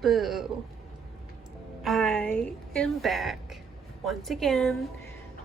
Boo. I am back once again.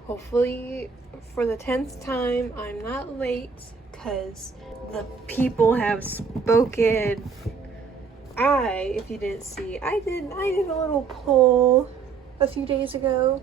Hopefully, for the 10th time, I'm not late because the people have spoken. If you didn't see, I did a little poll a few days ago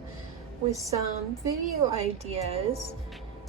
with some video ideas,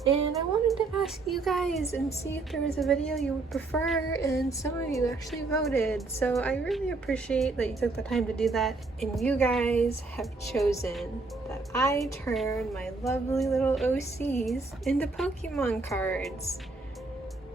and I wanted to ask you guys and see if there was a video you would prefer, and some of you actually voted, so I really appreciate that you took the time to do that. And you guys have chosen that I turn my lovely little OCs into Pokemon cards,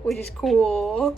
which is cool.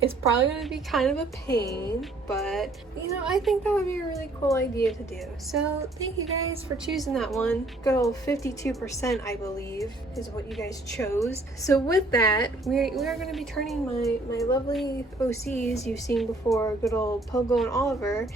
It's probably going to be kind of a pain, but you know, I think that would be a really cool idea to do. So thank you guys for choosing that one. Good old 52%, I believe, is what you guys chose. So with that, we are going to be turning my lovely OCs you've seen before, good old Pogo and Oliver,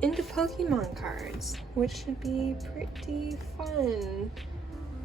into Pokemon cards, which should be pretty fun.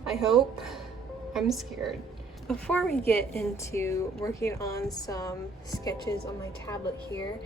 I hope. I'm scared. Before we get into working on some sketches on my tablet here,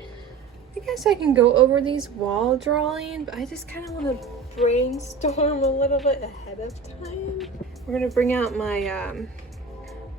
I guess I can go over these wall drawings, but I just kind of want to brainstorm a little bit ahead of time. We're gonna bring out my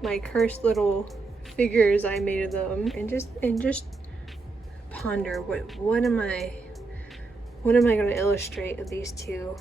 my cursed little figures I made of them, and just ponder what am I gonna illustrate of these two.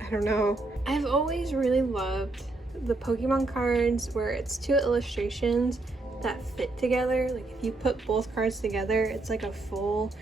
I don't know. I've always really loved the Pokemon cards where it's two illustrations that fit together. Like if you put both cards together, it's like a full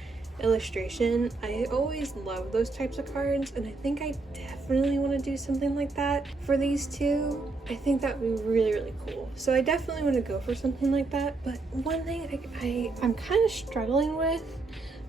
illustration. I always love those types of cards, and I think I definitely want to do something like that for these two. I think that would be really, really cool. So I definitely want to go for something like that. But one thing I'm kind of struggling with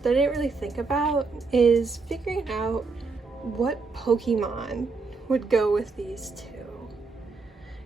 that I didn't really think about is figuring out what Pokemon would go with these two.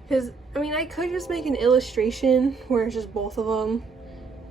Because, I mean, I could just make an illustration where it's just both of them,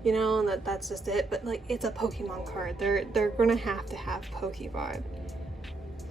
you know, and that's just it. But, like, it's a Pokemon card. They're gonna have to have Pokemon.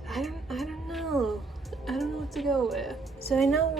I don't know. I don't know what to go with. So I know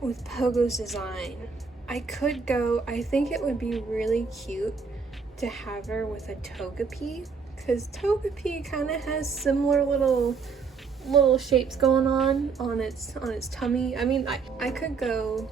with Pogo's design, I think it would be really cute to have her with a Togepi. Because Togepi kind of has similar little shapes going on its tummy. I mean, I could go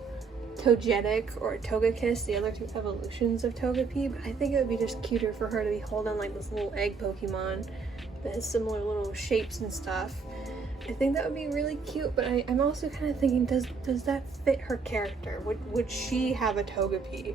Togetic or Togekiss, the other two evolutions of Togepi, but I think it would be just cuter for her to be holding like this little egg Pokemon that has similar little shapes and stuff. I think that would be really cute, but I'm also kind of thinking, does that fit her character? Would she have a Togepi?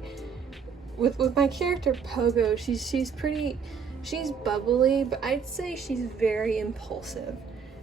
With my character Pogo, she's bubbly, but I'd say she's very impulsive.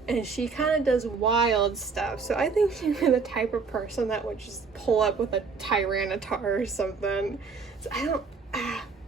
And she kind of does wild stuff. So I think she'd be the type of person that would just pull up with a Tyranitar or something. So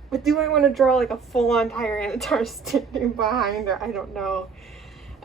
but do I want to draw like a full-on Tyranitar standing behind her? I don't know.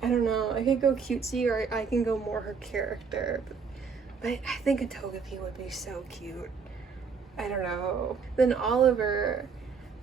I could go cutesy, or I can go more her character. But I think a Togepi would be so cute. I don't know. Then Oliver,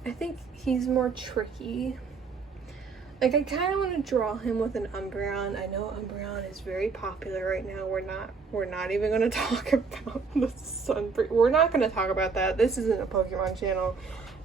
I think he's more tricky. Like, I kind of want to draw him with an Umbreon. I know Umbreon is very popular right now. We're not even going to talk about the Sunbreak. We're not going to talk about that. This isn't a Pokemon channel.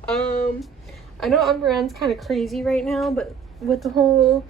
I know Umbreon's kind of crazy right now, but with the whole...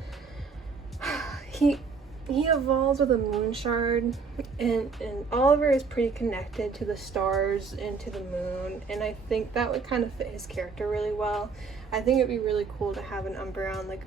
He evolves with a moon shard, and Oliver is pretty connected to the stars and to the moon, and I think that would kind of fit his character really well. I think it'd be really cool to have an Umbreon like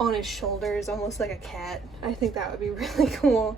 on his shoulders, almost like a cat. I think that would be really cool.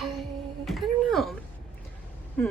I don't know.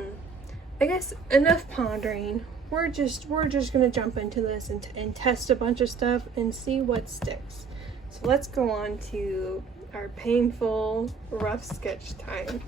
I guess enough pondering. We're just gonna jump into this and test a bunch of stuff and see what sticks. So let's go on to our painful, rough sketch time.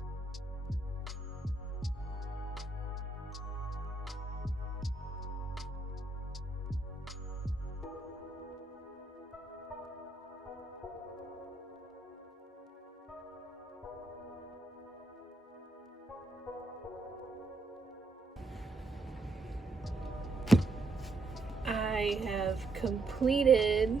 I have completed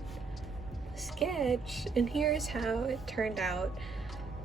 the sketch, and here's how it turned out.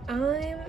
I'm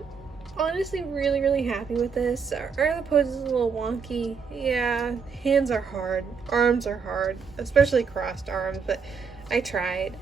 honestly really happy with this. Are the poses a little wonky? Yeah, hands are hard, arms are hard, especially crossed arms, but I tried.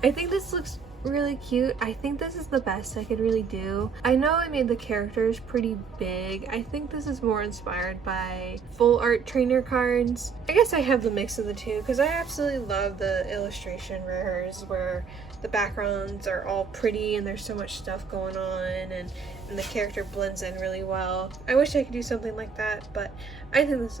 I think this looks really cute. I think this is the best I could really do. I know I made the characters pretty big. I think this is more inspired by full art trainer cards. I guess I have the mix of the two because I absolutely love the illustration rares where the backgrounds are all pretty and there's so much stuff going on, and the character blends in really well. I wish I could do something like that, but I think this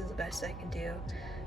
is the best I can do.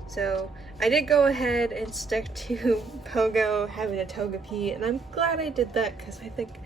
So I did go ahead and stick to Pogo having a Togepi, and I'm glad I did that because I think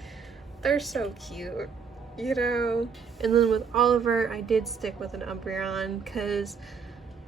they're so cute, you know? And then with Oliver, I did stick with an Umbreon because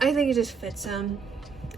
I think it just fits him.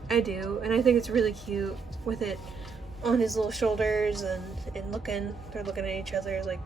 I do, and I think it's really cute with it on his little shoulders and they're looking at each other like,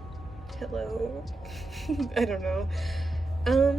hello. I don't know.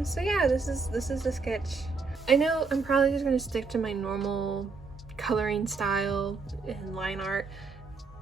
So yeah, this is the sketch. I know I'm probably just gonna stick to my normal coloring style in line art,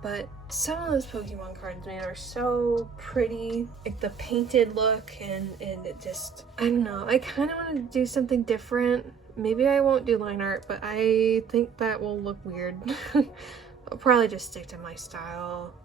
but some of those Pokemon cards, man, are so pretty. Like the painted look and it just, I don't know. I kind of want to do something different. Maybe I won't do line art, but I think that will look weird. I'll probably just stick to my style.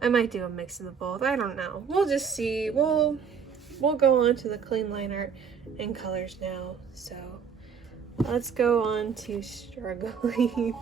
I might do a mix of the both. I don't know. We'll just see. We'll go on to the clean line art and colors now. So let's go on to struggling.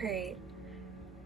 Alright,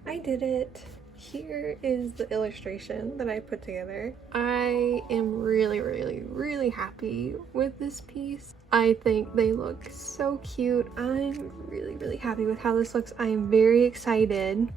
I did it. Here is the illustration that I put together. I am really happy with this piece. I think they look so cute. I'm really happy with how this looks. I am very excited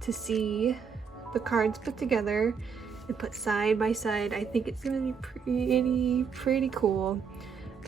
to see the cards put together and put side by side. I think it's gonna be pretty cool.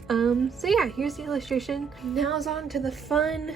So yeah, here's the illustration. Now it's on to the fun,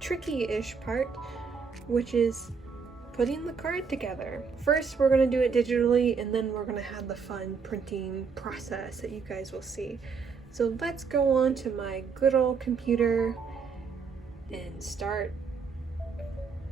tricky-ish part, which is putting the card together. First, we're gonna do it digitally, and then we're gonna have the fun printing process that you guys will see. So let's go on to my good old computer and start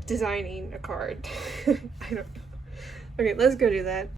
designing a card. I don't know. Okay, let's go do that.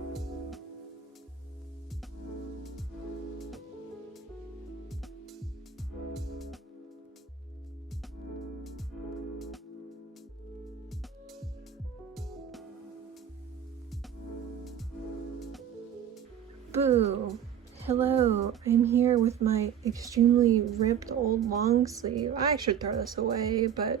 Ooh, hello. I'm here with my extremely ripped old long sleeve. I should throw this away, but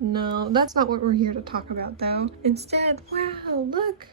no, that's not what we're here to talk about though. Instead, wow, look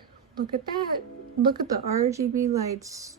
at that. Look at the RGB lights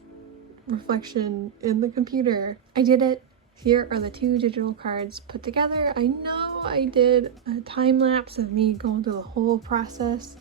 reflection in the computer. I did it. Here are the 2 digital cards put together. I know I did a time lapse of me going through the whole process.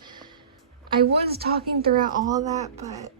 I was talking throughout all of that, but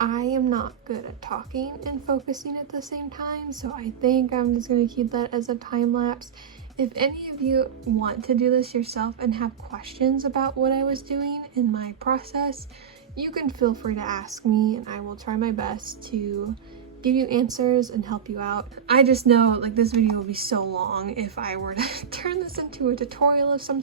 I am not good at talking and focusing at the same time, so I think I'm just going to keep that as a time lapse. If any of you want to do this yourself and have questions about what I was doing in my process, you can feel free to ask me and I will try my best to give you answers and help you out. I just know like this video will be so long if I were to turn this into a tutorial of some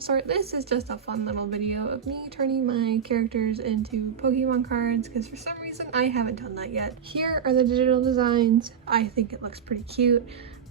sort. This is just a fun little video of me turning my characters into Pokemon cards because for some reason I haven't done that yet. Here are the digital designs. I think it looks pretty cute.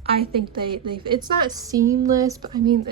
I think it's not seamless, but I mean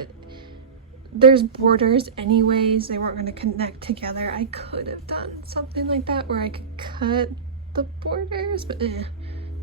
there's borders anyways. They weren't going to connect together. I could have done something like that where I could cut the borders, but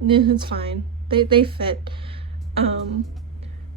it's fine. They fit. But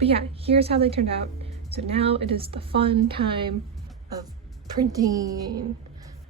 yeah, here's how they turned out. So now it is the fun time of printing.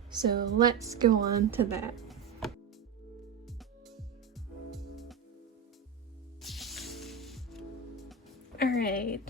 So let's go on to that. Alright,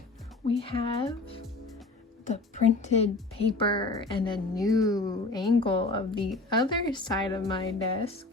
we have the printed paper and a new angle of the other side of my desk.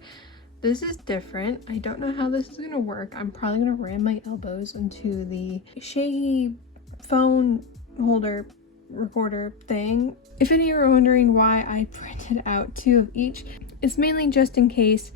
This is different. I don't know how this is gonna work. I'm probably gonna ram my elbows into the shaggy phone holder recorder thing. If any of you are wondering why I printed out 2 of each, it's mainly just in case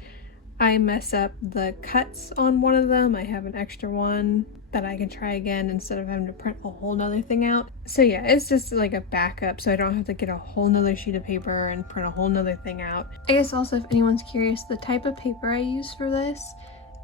I mess up the cuts on one of them. I have an extra one that I can try again instead of having to print a whole nother thing out. So yeah, it's just like a backup so I don't have to get a whole nother sheet of paper and print a whole nother thing out. I guess also if anyone's curious, the type of paper I use for this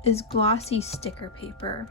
is glossy sticker paper.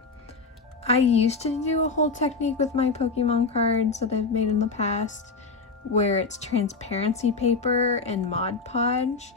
I used to do a whole technique with my Pokemon cards that I've made in the past where it's transparency paper and Mod Podge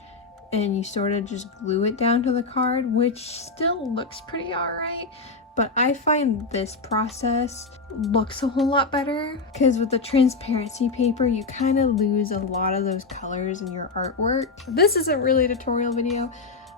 and you sort of just glue it down to the card, which still looks pretty alright. But I find this process looks a whole lot better because with the transparency paper, you kind of lose a lot of those colors in your artwork. This isn't really a tutorial video.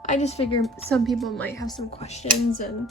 I just figure some people might have some questions and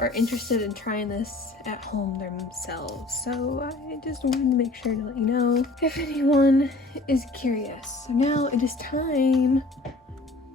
are interested in trying this at home themselves. So I just wanted to make sure to let you know if anyone is curious. So now it is time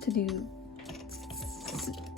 to do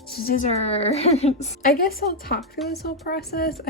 scissors. I guess I'll talk through this whole process.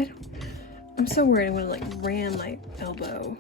I'm so worried I'm gonna like ram my elbow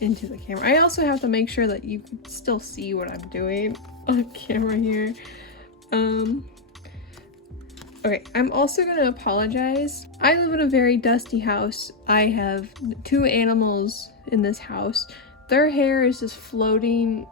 into the camera. I also have to make sure that you can still see what I'm doing on camera here. Okay, I'm also gonna apologize. I live in a very dusty house. I have 2 animals in this house. Their hair is just floating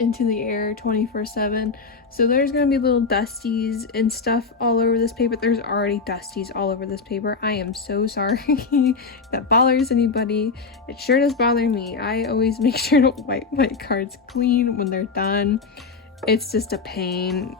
into the air 24/7. So there's gonna be little dusties and stuff all over this paper. There's already dusties all over this paper. I am so sorry if that bothers anybody. It sure does bother me. I always make sure to wipe my cards clean when they're done. It's just a pain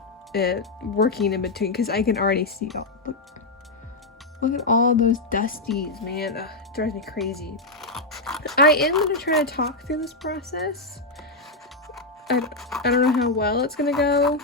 working in between because I can already see look at all those dusties, man. Ugh, it drives me crazy. I am gonna try to talk through this process. I don't know how well it's gonna go.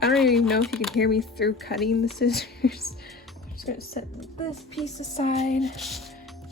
I don't even know if you can hear me through cutting the scissors. I'm just gonna set this piece aside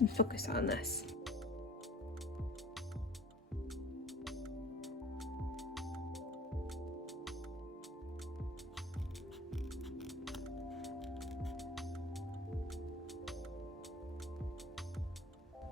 and focus on this.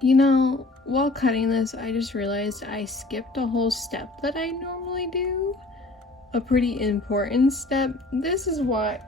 You know, while cutting this, I just realized I skipped a whole step that I normally do. A pretty important step. This is why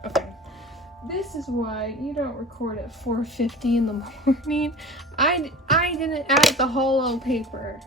you don't record at 4:50 in the morning. I didn't add the holo paper.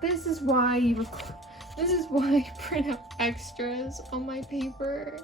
This is why you record. This is why I print out extras on my paper.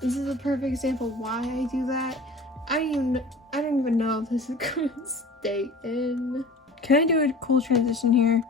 This is a perfect example why I do that. I don't even know if this is gonna stay in. Can I do a cool transition here?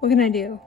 What can I do?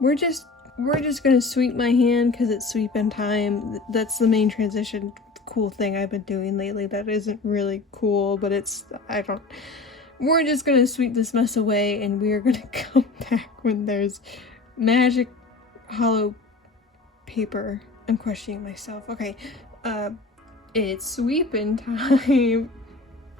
We're just gonna sweep my hand because it's sweeping time. That's the main transition cool thing I've been doing lately. That isn't really cool, but we're just gonna sweep this mess away, and we are gonna come back when there's magic hollow paper. I'm questioning myself. Okay, it's sweeping time.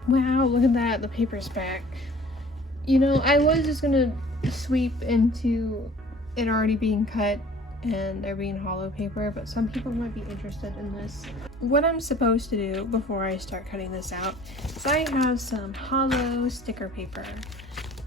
Wow, look at that, the paper's back. You know, I was just gonna sweep into it already being cut and there being hollow paper, but some people might be interested in this. What I'm supposed to do before I start cutting this out is I have some hollow sticker paper.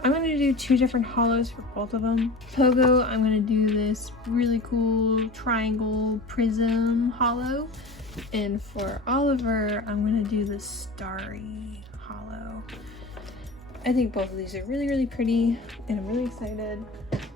I'm going to do 2 different hollows for both of them. Pogo, I'm going to do this really cool triangle prism hollow. And for Oliver, I'm going to do the starry hollow. I think both of these are really, really pretty, and I'm really excited.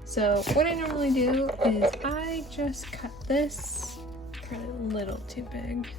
So what I normally do is I just cut this kind of a little too big.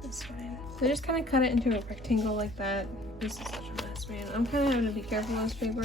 That's fine. So just kind of cut it into a rectangle like that. This is such a mess, man. I'm kind of having to be careful with this paper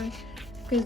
because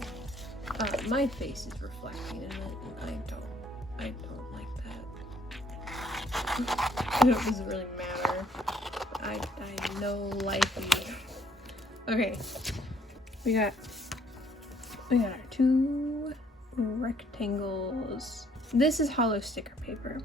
my face is reflecting in it, and I don't like that. It doesn't really matter. I know lifey. Okay, we got our 2 rectangles. This is hollow sticker paper,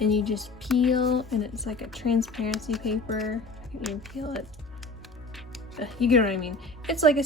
and you just peel, and it's like a transparency paper. I can even peel it. You get what I mean. It's like a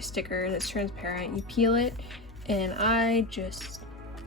sticker, and it's transparent. You peel it, and I just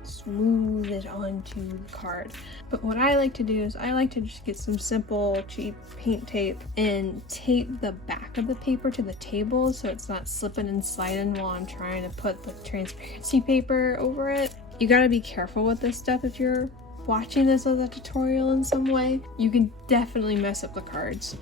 smooth it onto the card. But what I like to do is I like to just get some simple cheap paint tape and tape the back of the paper to the table so it's not slipping and sliding while I'm trying to put the transparency paper over it. You gotta be careful with this stuff if you're watching this as a tutorial in some way. You can definitely mess up the cards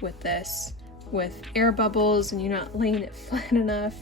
with this, with air bubbles, and you're not laying it flat enough.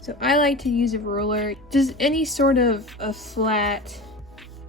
So I like to use a ruler, just any sort of a flat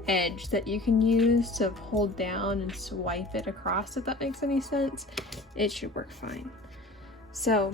edge that you can use to hold down and swipe it across, if that makes any sense. It should work fine. So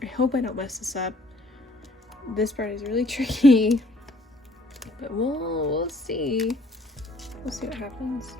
I hope I don't mess this up. This part is really tricky, but we'll see. We'll see what happens.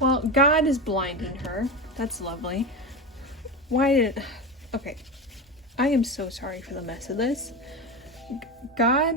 Well, God is blinding her. That's lovely. Why did... Okay. I am so sorry for the mess of this. God...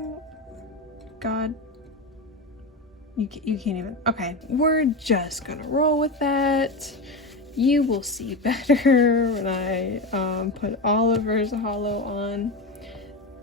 You can't even... Okay. We're just gonna roll with that. You will see better when I put Oliver's hollow on.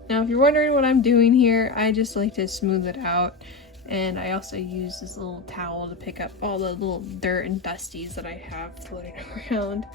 Now, if you're wondering what I'm doing here, I just like to smooth it out. And I also use this little towel to pick up all the little dirt and dusties that I have floating around.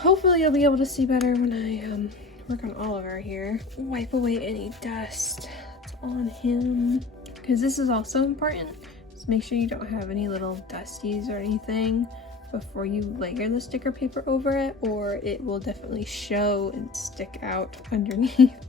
Hopefully you'll be able to see better when I work on Oliver here. Wipe away any dust that's on him. Because this is also important. Just make sure you don't have any little dusties or anything before you layer the sticker paper over it, or it will definitely show and stick out underneath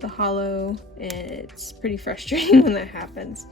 the hollow. And it's pretty frustrating when that happens.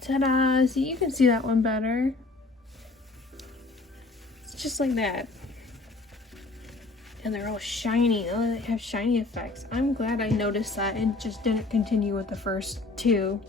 Ta-da! See, you can see that one better. It's just like that. And they're all shiny. Oh, they have shiny effects. I'm glad I noticed that and just didn't continue with the first 2.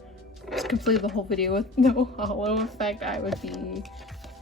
Just complete the whole video with no hollow effect. I would be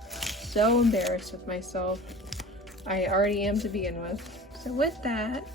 so embarrassed with myself. I already am to begin with. So with that,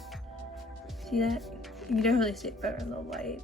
see that? You can definitely see it better in the light.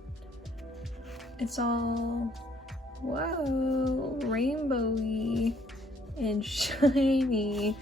It's all, whoa, rainbowy and shiny.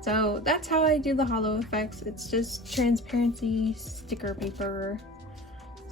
So that's how I do the hollow effects. It's just transparency sticker paper.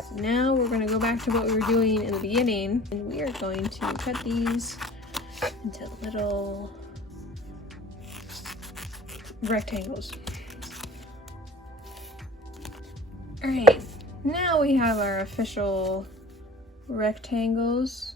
So now we're gonna go back to what we were doing in the beginning, and we are going to cut these into little rectangles. All right, now we have our official rectangles.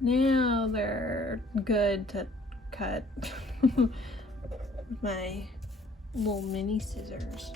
Now they're good to cut with my little mini scissors.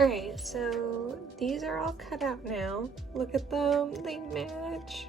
Alright, so these are all cut out now. Look at them, they match.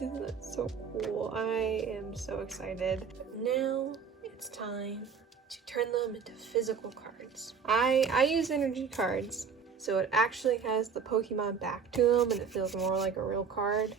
Isn't that so cool? I am so excited. Now it's time to turn them into physical cards. I use energy cards, so it actually has the Pokemon back to them and it feels more like a real card.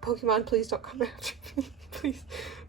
Pokemon, please don't come after me.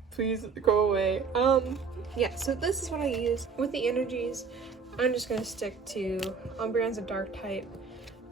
Please go away. Yeah, so this is what I use with the energies. I'm just gonna stick to Umbreon's a dark type.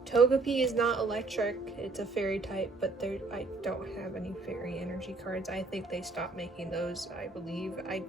Togepi is not electric, it's a fairy type, but I don't have any fairy energy cards. I think they stopped making those, I believe. I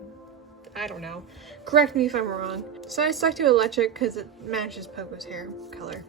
don't know. Correct me if I'm wrong. So I stuck to electric because it matches Pogo's hair color.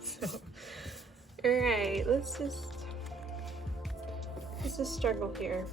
So, alright, let's just struggle here.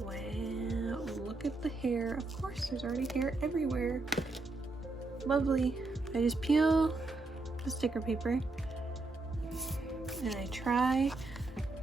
Wow, look at the hair. Of course, there's already hair everywhere. Lovely. I just peel the sticker paper and I try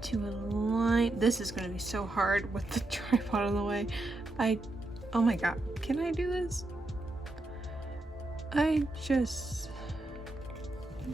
to align. This is going to be so hard with the tripod in the way. Oh my god, can I do this?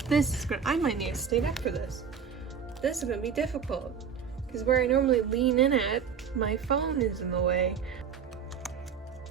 This is good. I might need to stay back for this. This is going to be difficult because where I normally lean in at, my phone is in the way.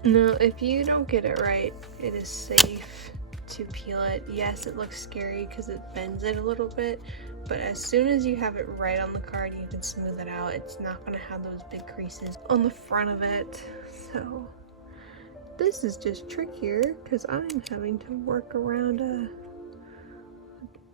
Now, if you don't get it right, it is safe to peel it. Yes, it looks scary because it bends it a little bit, but as soon as you have it right on the card, you can smooth it out. It's not going to have those big creases on the front of it. So this is just trickier because I'm having to work around a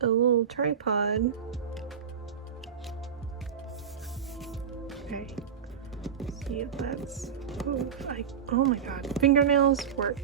little tripod. Okay. See if that's, oh my god, fingernails work.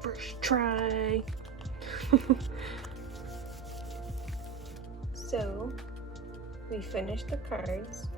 First try. So we finished the cards,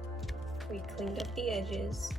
we cleaned up the edges,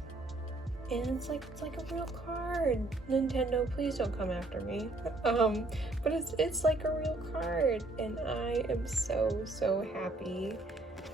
and it's like a real card. Nintendo, please don't come after me. But it's like a real card, and I am so happy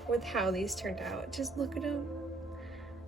with how these turned out. Just look at them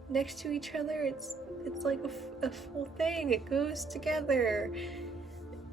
next to each other. It's like a full thing. It goes together.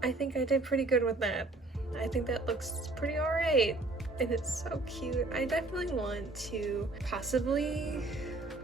I think I did pretty good with that. I think that looks pretty alright. And it's so cute. I definitely want to possibly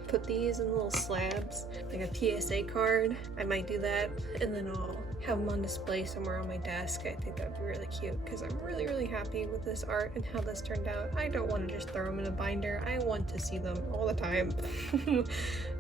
put these in little slabs, like a PSA card. I might do that, and then I'll have them on display somewhere on my desk. I think that'd be really cute because I'm really happy with this art and how this turned out. I don't want to just throw them in a binder. I want to see them all the time.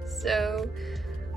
So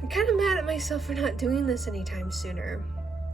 I'm kind of mad at myself for not doing this anytime sooner.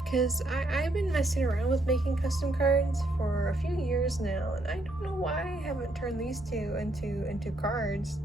Because I've been messing around with making custom cards for a few years now, and I don't know why I haven't turned these two into cards.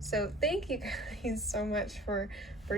So thank you guys so much for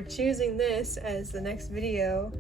choosing this as the next video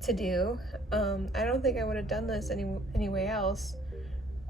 to do. I don't think I would have done this anyway else.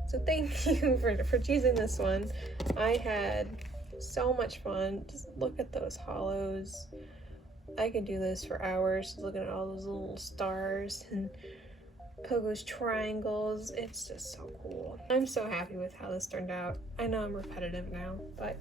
So thank you for choosing this one. I had so much fun. Just look at those hollows. I could do this for hours, looking at all those little stars and Pogo's triangles. It's just so cool. I'm so happy with how this turned out. I know I'm repetitive now, but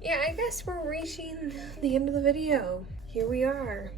yeah, I guess we're reaching the end of the video. Here we are.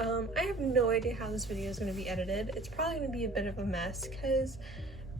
I have no idea how this video is going to be edited. It's probably going to be a bit of a mess because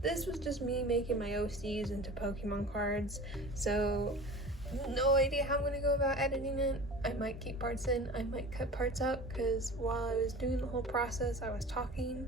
this was just me making my OCs into Pokemon cards, so no idea how I'm going to go about editing it. I might keep parts in, I might cut parts out, because while I was doing the whole process, I was talking.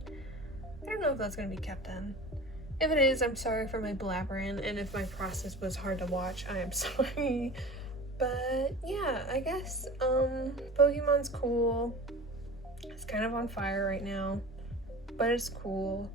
I don't know if that's going to be kept in. If it is, I'm sorry for my blabbering, and if my process was hard to watch, I am sorry. But yeah, I guess Pokemon's cool. It's kind of on fire right now, but it's cool.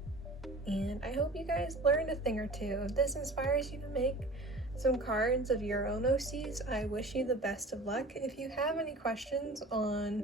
And I hope you guys learned a thing or two. If this inspires you to make some cards of your own OCs, I wish you the best of luck. If you have any questions on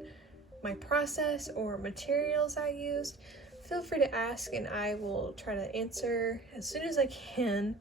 my process or materials I used, feel free to ask and I will try to answer as soon as I can.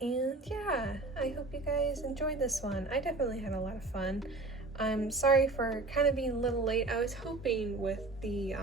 And yeah, I hope you guys enjoyed this one. I definitely had a lot of fun. I'm sorry for kind of being a little late. I was hoping with the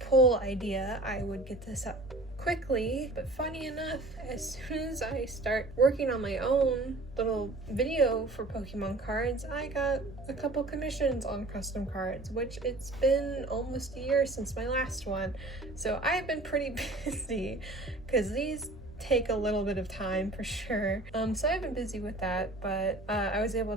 poll idea I would get this up quickly, but funny enough, as soon as I start working on my own little video for Pokemon cards, I got a couple commissions on custom cards, which it's been almost a year since my last one, so I've been pretty busy because these take a little bit of time for sure. So I've been busy with that, but I was able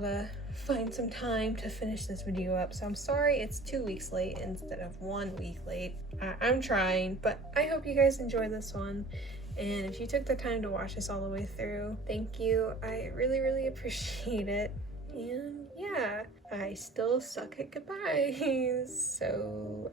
to find some time to finish this video up, so I'm sorry it's 2 weeks late instead of 1 week late. I'm trying, but I hope you guys enjoyed this one, and if you took the time to watch this all the way through, thank you. I really appreciate it. And yeah, I still suck at goodbyes, so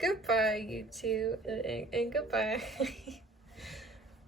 goodbye you two, and goodbye.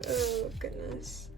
Oh goodness.